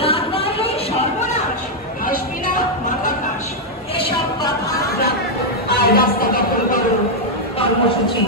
রান্নায় সর্বনাশ, হাসবি না মাথা খাস, এসব কথা আর রাস্তাটা করে করো কর্মসূচি।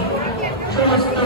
সমস্ত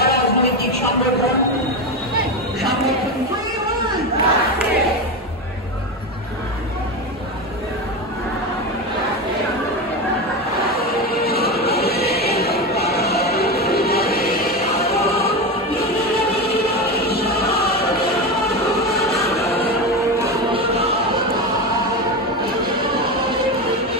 অরাজনৈতিক সংগঠন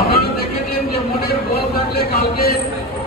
আপনারা দেখেছেন যে মনের বল থাকলে কালকে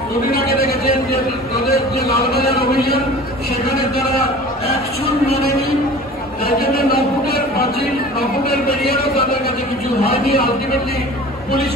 দুদিন আগে দেখেছেন যে তাদের যে লালবাজার অভিযান সেখানে তারা অ্যাকশন মানেনি, তাই জন্য 9 ফুটের পাঁচিল 9 ফুটের ব্যারিয়ারও তাদের কাছে কিছু হয়নি। আলটিমেটলি পুলিশ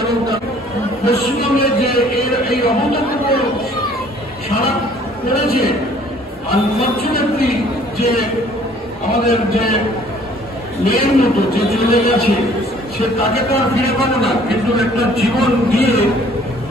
এবং পশ্চিমবঙ্গে যে এই অভূতপূর্ব সারা করেছে, আনফর্চুনেটলি যে আমাদের যে মেয়ের মতো যে চলে গেছে সে তাকে তো আর ফিরে পাবো না, কিন্তু একটা জীবন দিয়ে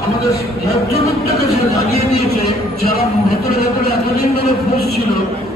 আমাদের ভদ্রলোকটাকে সে লাগিয়ে দিয়েছে। যারা ভেতরে ভেতরে এতদিন ধরে ফোর্স ছিল,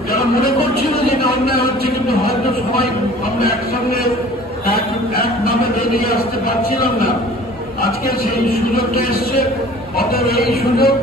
যারা মনে করছিল যে এটা অন্যায় হচ্ছে, কিন্তু হয়তো সবাই আমরা একসঙ্গে এক নামে বেরিয়ে আসতে পারছিলাম না, আজকে সেই সুযোগটা এসছে। অতএব এই সুযোগ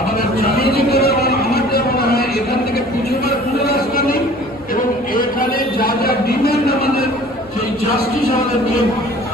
আমাদের চালিয়ে যেতে হবে। আমাদের মনে হয় এখান থেকে পিছুবার কোনো রাস্তা নেই, এবং এখানে যা যা ডিমান্ড আমাদের সেই জাস্টিস আমাদের নিয়ে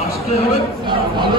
আসতে হবে। ভালো